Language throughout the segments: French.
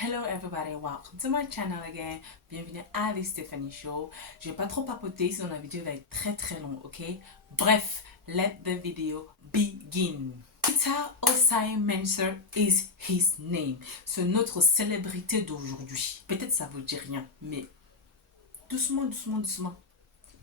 Hello everybody, welcome to my channel again. Bienvenue à The Stephanie Show. Je vais pas trop papoter, sinon la vidéo va être très longue, ok? Bref, let the video begin. Peter Osai Mensah is his name. C'est notre célébrité d'aujourd'hui. Peut-être ça vous dit rien, mais doucement.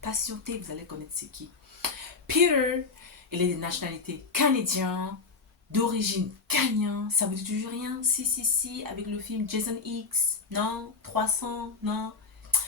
Patientez, vous allez connaître c'est qui. Peter, il est de nationalité canadienne, d'origine ghanéenne. Ça vous dit toujours rien? Si, avec le film Jason X, non? 300, non?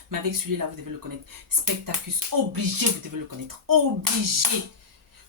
Mais avec celui-là, vous devez le connaître. Spectacus, obligé, vous devez le connaître. Obligé.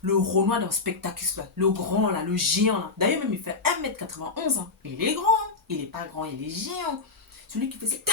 Le Renoir dans Spectacus, là, le grand, là, le géant. Là. D'ailleurs, même, il fait 1m91. Hein. Il est grand. Il est pas grand, il est géant. Celui qui faisait ta,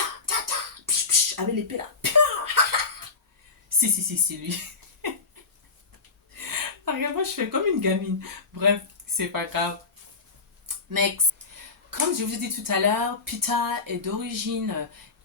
psh, psh, avec l'épée là. Si, lui. Regarde, moi, je fais comme une gamine. Bref, c'est pas grave. Next. Comme je vous ai dit tout à l'heure, Peter est d'origine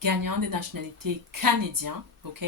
ghanéenne de nationalité canadienne. Ok.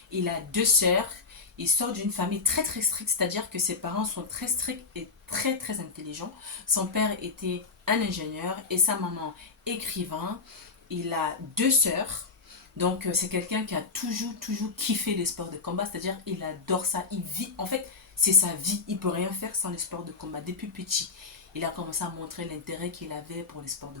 Il a 2 sœurs. Il sort d'une famille très stricte, c'est-à-dire que ses parents sont très stricts et très intelligents. Son père était un ingénieur et sa maman écrivain. Il a 2 sœurs. Donc, c'est quelqu'un qui a toujours kiffé les sports de combat, c'est-à-dire il adore ça. Il vit, en fait, c'est sa vie. Il ne peut rien faire sans les sports de combat. Depuis petit, il a commencé à montrer l'intérêt qu'il avait pour les sports de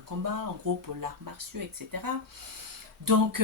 combat, en gros pour l'art martiaux, etc. Donc,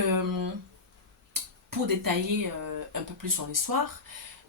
pour détailler un peu plus son histoire,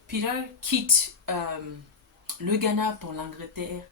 Peter quitte le Ghana pour l'Angleterre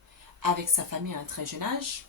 avec sa famille à un très jeune âge.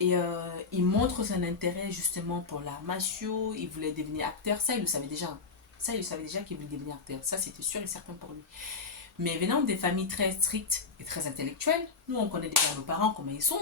Et il montre son intérêt justement pour l'art martiaux. Il voulait devenir acteur. Ça, il le savait déjà. Qu'il voulait devenir acteur. Ça, c'était sûr et certain pour lui. Mais venant des familles très strictes et très intellectuelles, nous, on connaît déjà nos parents, comment ils sont.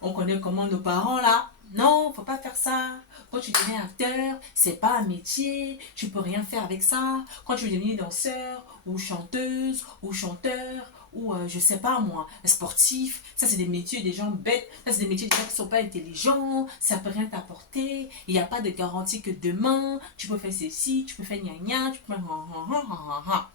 On connaît comment nos parents, là, non, faut pas faire ça. Quand tu deviens acteur, c'est pas un métier. Tu peux rien faire avec ça. Quand tu veux devenir danseur, ou chanteuse, ou chanteur, ou je sais pas moi, sportif, ça c'est des métiers des gens bêtes, ça c'est des métiers des gens qui sont pas intelligents, ça peut rien t'apporter, il n'y a pas de garantie que demain, tu peux faire ceci, tu peux faire gna tu peux faire...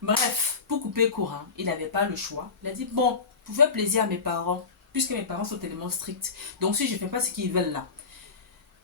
Bref, pour couper court, il n'avait pas le choix. Il a dit, bon, pour faire plaisir à mes parents, puisque mes parents sont tellement stricts, donc si je ne fais pas ce qu'ils veulent là,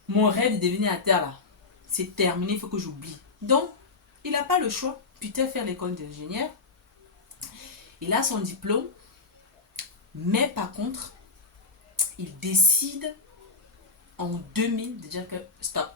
mon rêve de devenir acteur là, c'est terminé, il faut que j'oublie. Donc, il n'a pas le choix. Peter fait l'école d'ingénieur. Il a son diplôme, mais par contre, il décide en 2000 de dire que stop.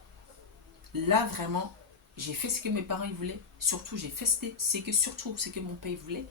Là, vraiment, j'ai fait ce que mes parents voulaient. Surtout, j'ai fait ce que mon père voulait.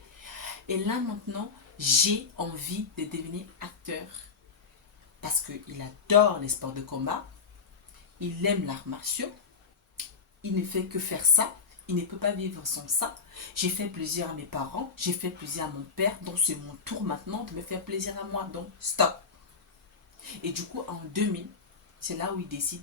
Et là, maintenant, j'ai envie de devenir acteur. Parce qu'il adore les sports de combat. Il aime l'art martiaux. Il ne fait que faire ça. Il ne peut pas vivre sans ça. J'ai fait plaisir à mes parents, j'ai fait plaisir à mon père, donc c'est mon tour maintenant de me faire plaisir à moi, donc stop. Et du coup, en 2000, c'est là où il décide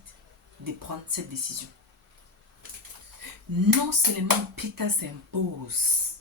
de prendre cette décision. Non seulement Peter s'impose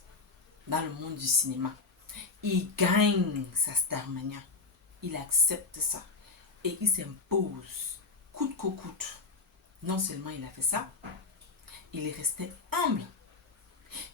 dans le monde du cinéma, il gagne sa Starmania, il accepte ça et il s'impose coûte que coûte. Non seulement il a fait ça, il est resté humble.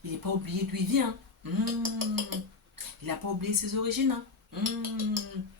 Il n'est pas oublié d'où il vient. Il n'a pas oublié ses origines.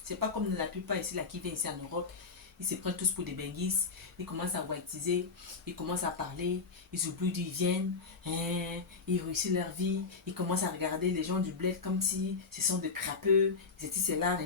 C'est pas comme la plupart ici là, qui viennent ici en Europe. Ils se prennent tous pour des benguis. Ils commencent à whiteiser. Ils commencent à parler. Ils oublient d'où ils viennent. Ils réussissent leur vie. Ils commencent à regarder les gens du bled comme si ce sont des crapeux. Ils étaient c'est là.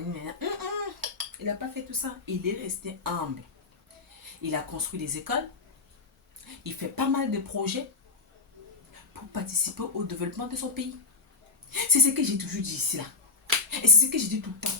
Il n'a pas fait tout ça. Il est resté humble. Il a construit des écoles. Il fait pas mal de projets pour participer au développement de son pays. C'est ce que j'ai toujours dit ici là. Et c'est ce que j'ai dit tout le temps.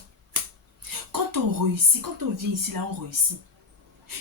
Quand on réussit, quand on vient ici là, on réussit.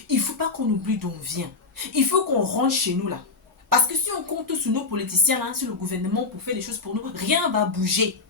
Il ne faut pas qu'on oublie d'où on vient. Il faut qu'on rentre chez nous là. Parce que si on compte sur nos politiciens là, sur le gouvernement pour faire des choses pour nous, rien ne va bouger.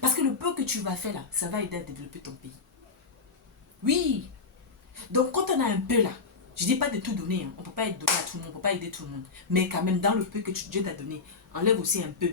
Parce que le peu que tu vas faire là, ça va aider à développer ton pays. Oui. Donc quand on a un peu là, je ne dis pas de tout donner, on ne peut pas être donné à tout le monde, on ne peut pas aider tout le monde. Mais quand même, dans le peu que Dieu t'a donné, enlève aussi un peu.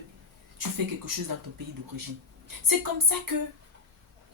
Tu fais quelque chose dans ton pays d'origine. C'est comme ça que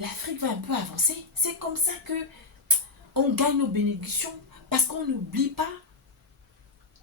l'Afrique va un peu avancer. C'est comme ça que on gagne nos bénédictions. Parce qu'on n'oublie pas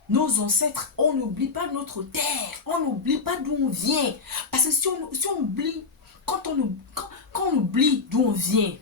nos ancêtres, on n'oublie pas notre terre, on n'oublie pas d'où on vient. Parce que si on oublie, quand on oublie d'où on vient,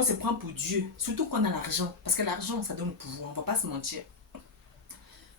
on se prend pour Dieu. Surtout qu'on a l'argent. Parce que l'argent, ça donne le pouvoir. On ne va pas se mentir.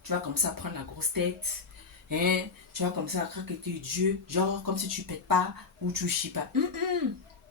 Tu vas comme ça prendre la grosse tête. Hein? Tu vas comme ça croire que tu es Dieu. Genre comme si tu pètes pas ou tu chies pas.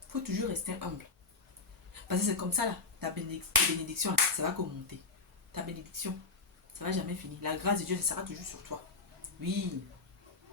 Faut toujours rester humble. Parce que c'est comme ça là. Ta bénédiction, là, ça va commenter. Ta bénédiction, ça va jamais finir. La grâce de Dieu, ça sera toujours sur toi. Oui.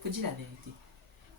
Faut dire la vérité.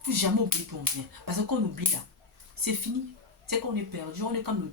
Faut jamais oublier d'où on vient. Parce que quand on oublie là, c'est fini. C'est qu'on est perdu. On est comme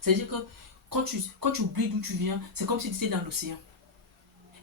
c'est-à-dire que quand tu oublies d'où tu viens, c'est comme si tu étais dans l'océan.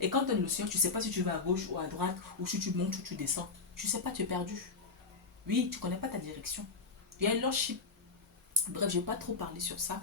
Et quand tu es dans l'océan, tu ne sais pas si tu vas à gauche ou à droite, ou si tu montes ou tu descends. Tu ne sais pas, tu es perdu. Oui, tu ne connais pas ta direction. Il y a un lordship. Bref, je ne vais pas trop parler sur ça,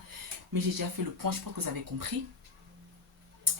mais j'ai déjà fait le point, je pense que vous avez compris.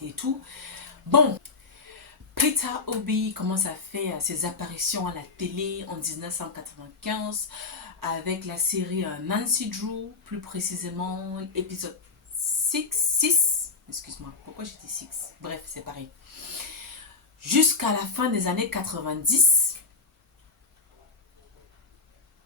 Et tout. Bon, Peter Obi commence à faire ses apparitions à la télé en 1995 avec la série Nancy Drew, plus précisément épisode 6. Excuse-moi, pourquoi j'ai dit 6? Bref, c'est pareil. Jusqu'à la fin des années 90.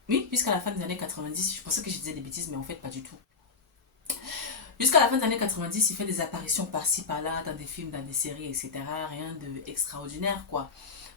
Oui, jusqu'à la fin des années 90. Je pensais que je disais des bêtises, mais en fait, pas du tout. Jusqu'à la fin des années 90, il fait des apparitions par-ci, par-là, dans des films, dans des séries, etc. Rien d'extraordinaire, quoi.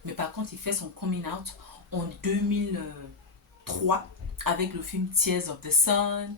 Mais par contre, il fait son coming out en 2003 avec le film Tears of the Sun,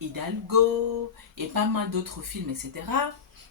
Hidalgo et pas mal d'autres films, etc.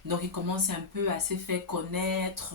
Donc il commence un peu à se faire connaître,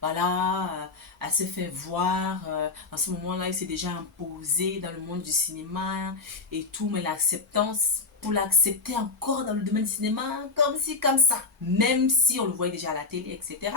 voilà, à se faire voir. À ce moment-là, il s'est déjà imposé dans le monde du cinéma et tout, mais l'acceptance, pour l'accepter encore dans le domaine du cinéma, comme ci, comme ça, même si on le voyait déjà à la télé, etc.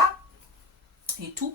Et tout,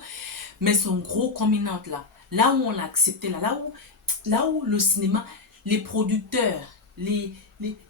mais son gros coming out là où on l'a accepté, là où le cinéma, les producteurs, les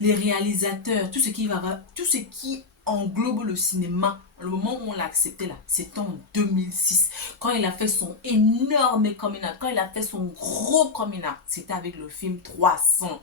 réalisateurs, tout ce qui englobe le cinéma, le moment où on l'a accepté là, c'était en 2006. Quand il a fait son énorme coming out, quand il a fait son gros coming out, c'était avec le film 300.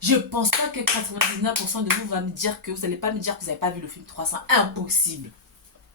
Je pense pas que 99% de vous n'allez pas me dire que vous n'avez pas vu le film 300. Impossible.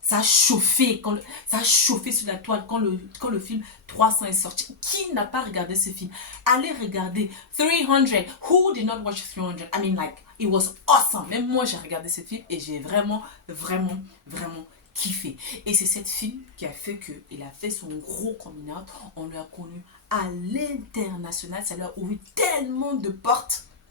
Ça a chauffé, ça a chauffé sur la toile quand le film 300 est sorti. Qui n'a pas regardé ce film? Allez regarder 300. Who did not watch 300? I mean, like, it was awesome. Même moi, j'ai regardé ce film et j'ai vraiment, vraiment, vraiment kiffé. Et c'est cette film qui a fait qu'il a fait son gros coming out. On l'a connu à l'international. Ça lui a ouvert tellement de portes.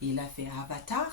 Il a fait Avatar,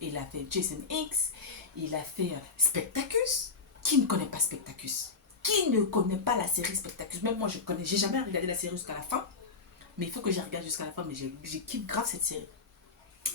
il a fait Jason X, il a fait Spectacus. Qui ne connaît pas Spectacus? Qui ne connaît pas la série Spectacus? Même moi, je connais. J'ai jamais regardé la série jusqu'à la fin. Mais il faut que je regarde jusqu'à la fin. Mais j'ai kiffe grave cette série.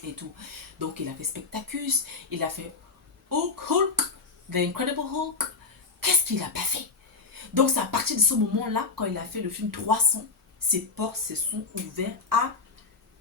Et tout. Donc, il a fait Spectacus. Il a fait Hulk, The Incredible Hulk. Qu'est-ce qu'il n'a pas fait? Donc, c'est à partir de ce moment-là, quand il a fait le film 300, ses portes se sont ouvertes à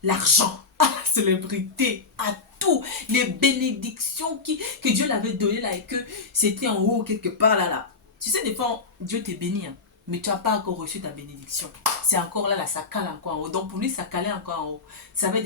l'argent, à la célébrité, à tout, les bénédictions que Dieu l'avait données là et que c'était en haut quelque part là. Tu sais, des fois, Dieu t'est béni, hein, mais tu n'as pas encore reçu ta bénédiction. C'est encore là, ça cale encore en haut. Donc pour lui, ça calait encore en haut. Ça avait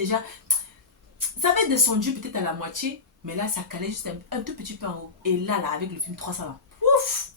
descendu peut-être à la moitié, mais là, ça calait juste un tout petit peu en haut. Et là, avec le film 300, là, ouf,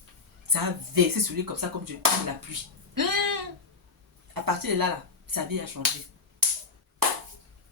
ça a versé sur lui comme ça, comme Dieu, comme la pluie. À partir de là, sa vie a changé.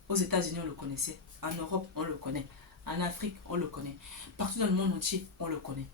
Aux États-Unis, on le connaissait. En Europe, on le connaît. En Afrique, on le connaît. Partout dans le monde entier, on le connaît.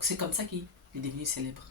C'est comme ça qu'il est devenu célèbre.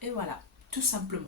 Et voilà, tout simplement.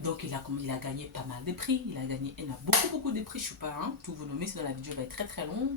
Donc, il a gagné pas mal de prix. Il a beaucoup, beaucoup de prix. Je ne suis pas tout vous nommer, sinon la vidéo va être très, très longue.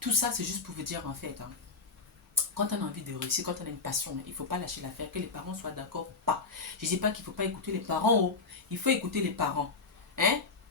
Tout ça, c'est juste pour vous dire, en fait, quand on a envie de réussir, quand on a une passion, il ne faut pas lâcher l'affaire, que les parents soient d'accord ou pas. Je ne dis pas qu'il ne faut pas écouter les parents. Il faut écouter les parents.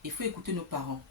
Il faut écouter nos parents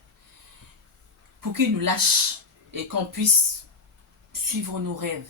pour qu'ils nous lâchent et qu'on puisse suivre nos rêves.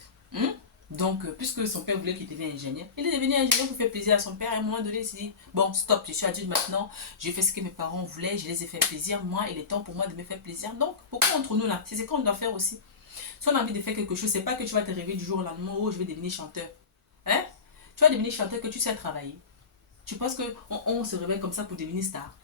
Donc, puisque son père voulait qu'il devienne ingénieur, il est devenu ingénieur pour faire plaisir à son père. Et à un moment donné, il s'est dit, bon, stop, je suis adulte maintenant, je fais ce que mes parents voulaient, je les ai fait plaisir. Moi, il est temps pour moi de me faire plaisir. Donc, pourquoi entre nous là? C'est ce qu'on doit faire aussi. Si on a envie de faire quelque chose, c'est pas que tu vas te réveiller du jour au lendemain, oh, je vais devenir chanteur. Tu vas devenir chanteur que tu sais travailler. Tu penses qu'on se réveille comme ça pour devenir star?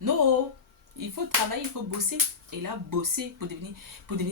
Non, il faut travailler, il faut bosser. Et là, bosser pour devenir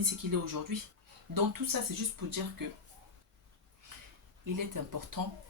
ce qu'il est aujourd'hui. Donc tout ça, c'est juste pour dire que il est important,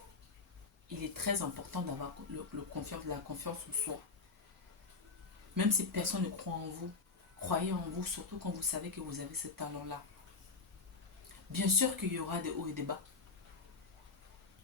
il est très important d'avoir la confiance en soi. Même si personne ne croit en vous, Croyez en vous, surtout quand vous savez que vous avez ce talent-là. Bien sûr qu'il y aura des hauts et des bas.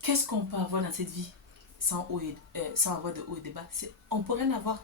Qu'est-ce qu'on peut avoir dans cette vie sans avoir de hauts et de bas? On peut rien avoir.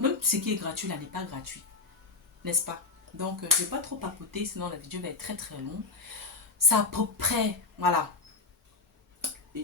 Même ce qui est gratuit là n'est pas gratuit. N'est-ce pas? Donc, je ne vais pas trop papoter, sinon la vidéo va être très très longue. C'est à peu près, voilà.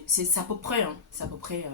C'est à peu près, hein. C'est à peu près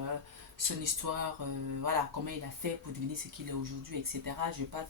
son histoire, voilà, comment il a fait pour devenir ce qu'il est aujourd'hui, etc. Je ne vais pas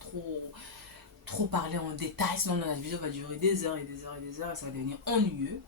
trop parler en détail, sinon la vidéo va durer des heures et des heures et des heures et ça va devenir ennuyeux.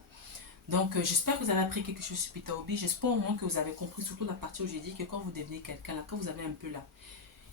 Donc, j'espère que vous avez appris quelque chose sur Peter Obi. J'espère au moins que vous avez compris, surtout la partie où j'ai dit que quand vous devenez quelqu'un, là, quand vous avez un peu là,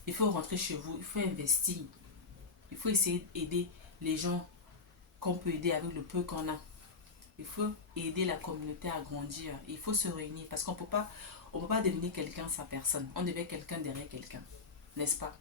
il faut rentrer chez vous, il faut investir. Il faut essayer d'aider les gens qu'on peut aider avec le peu qu'on a. Il faut aider la communauté à grandir. Il faut se réunir parce qu'on ne peut pas devenir quelqu'un sans personne. On devient quelqu'un derrière quelqu'un. N'est-ce pas?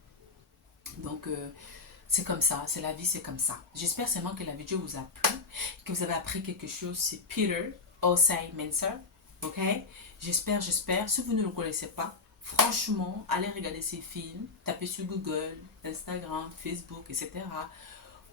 Donc, c'est comme ça. C'est la vie, c'est comme ça. J'espère seulement que la vidéo vous a plu, que vous avez appris quelque chose. C'est Peter Osei Mensah. Ok? J'espère. Si vous ne le connaissez pas, franchement, allez regarder ses films. Tapez sur Google, Instagram, Facebook, etc.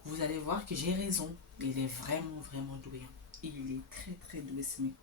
Vous allez voir que j'ai raison. Il est vraiment, vraiment doué. Il est très, très doué, ce mec.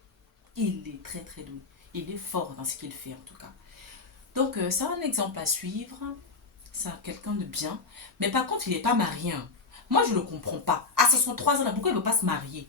Il est très, très doué. Il est fort dans ce qu'il fait, en tout cas. Donc, c'est un exemple à suivre. C'est quelqu'un de bien. Mais par contre, il n'est pas marié. Hein. Moi, je ne le comprends pas. À 63 ans, là, pourquoi il ne veut pas se marier?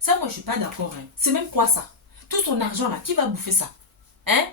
Ça, moi, je ne suis pas d'accord. Hein. C'est même quoi ça? Tout son argent, là, qui va bouffer ça? Hein?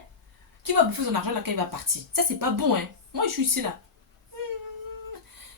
Qui va bouffer son argent, là, quand il va partir? Ça, c'est pas bon, hein. Moi, je suis ici, là.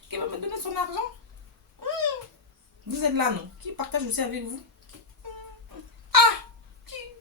Qui va me donner son argent? Vous êtes là, non? Qui partage aussi avec vous?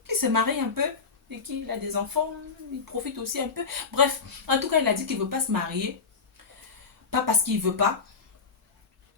Qui se marie un peu? Et qui a des enfants? Il profite aussi un peu. Bref, en tout cas, il a dit qu'il ne veut pas se marier. Pas parce qu'il veut pas.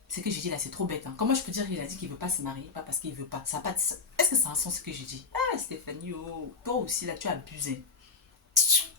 Ce que j'ai dit là, c'est trop bête. Hein. Comment je peux dire qu'il a dit qu'il veut pas se marier? Pas parce qu'il veut pas. Ça a pas de... Est-ce que ça a un sens ce que j'ai dit? Ah, Stéphanie, oh, toi aussi là, tu as abusé.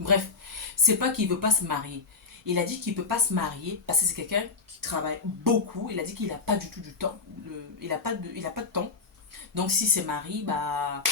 Bref, c'est pas qu'il veut pas se marier. Il a dit qu'il peut pas se marier parce que c'est quelqu'un qui travaille beaucoup. Il a dit qu'il n'a pas du tout du temps. Il n'a pas de temps. Donc si c'est mari, bah...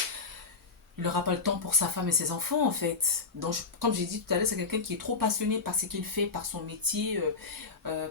il n'aura pas le temps pour sa femme et ses enfants en fait. Donc comme j'ai dit tout à l'heure, c'est quelqu'un qui est trop passionné par ce qu'il fait, par son métier,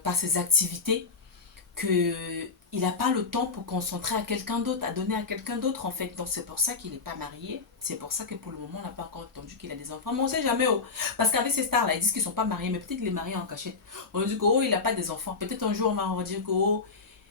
par ses activités, qu'il n'a pas le temps pour concentrer à quelqu'un d'autre, à donner à quelqu'un d'autre en fait. Donc c'est pour ça qu'il n'est pas marié. C'est pour ça que pour le moment on n'a pas encore entendu qu'il a des enfants. Mais on ne sait jamais. Oh. Parce qu'avec ces stars là, ils disent qu'ils ne sont pas mariés, mais peut-être qu'il est marié en cachette. On dit que oh, il n'a pas des enfants. Peut-être un jour on va dire que oh,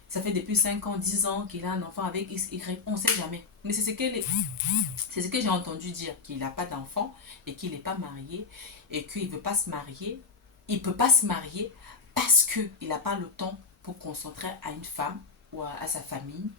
ça fait depuis 5 ans, 10 ans qu'il a un enfant avec X, Y. On ne sait jamais. Mais c'est ce que j'ai entendu dire, qu'il n'a pas d'enfant et qu'il n'est pas marié et qu'il ne veut pas se marier. Il ne peut pas se marier parce qu'il n'a pas le temps pour concentrer à une femme ou à sa famille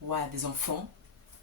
ou à des enfants,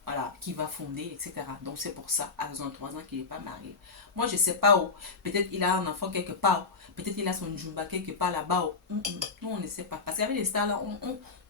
voilà, qu'il va fonder, etc. Donc c'est pour ça, à 23 ans, qu'il n'est pas marié. Moi, je ne sais pas où. Peut-être il a un enfant quelque part. Peut-être il a son Jumba quelque part là-bas. Nous, on ne sait pas. Parce qu'avec les stars, là,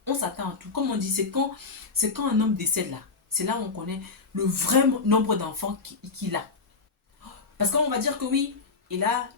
on s'attend à tout. Comme on dit, c'est quand un homme décède là. C'est là où on connaît le vrai nombre d'enfants qu'il a. Parce qu'on va dire que oui, il a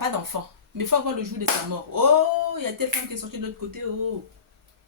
pas d'enfant. Mais il faut avoir le jour de sa mort. Oh, il y a telle femme qui est sortie de l'autre côté. Oh,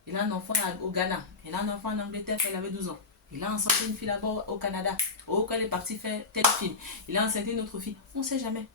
il a un enfant au Ghana. Il a un enfant en Angleterre quand il avait 12 ans. Il a enceinté une fille là-bas au Canada. Oh, quand elle est partie faire tel film. Il a enceinté une autre fille. On ne sait jamais.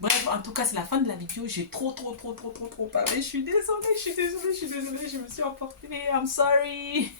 Bref, en tout cas, c'est la fin de la vidéo. J'ai trop parlé. Je suis désolée. Je me suis emportée. I'm sorry.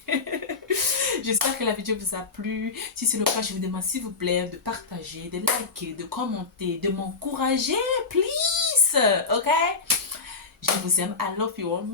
J'espère que la vidéo vous a plu. Si c'est le cas, je vous demande s'il vous plaît de partager, de liker, de commenter, de m'encourager. Please. Ok? Je vous aime. I love you all.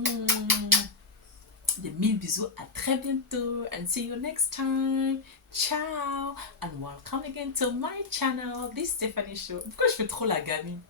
Des mille bisous. À très bientôt. And see you next time. Ciao. And welcome again to my channel. This Stephanie Show. Pourquoi je fais trop la gamine?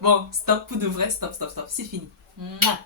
Bon, stop pour de vrai. Stop. C'est fini. Mouah.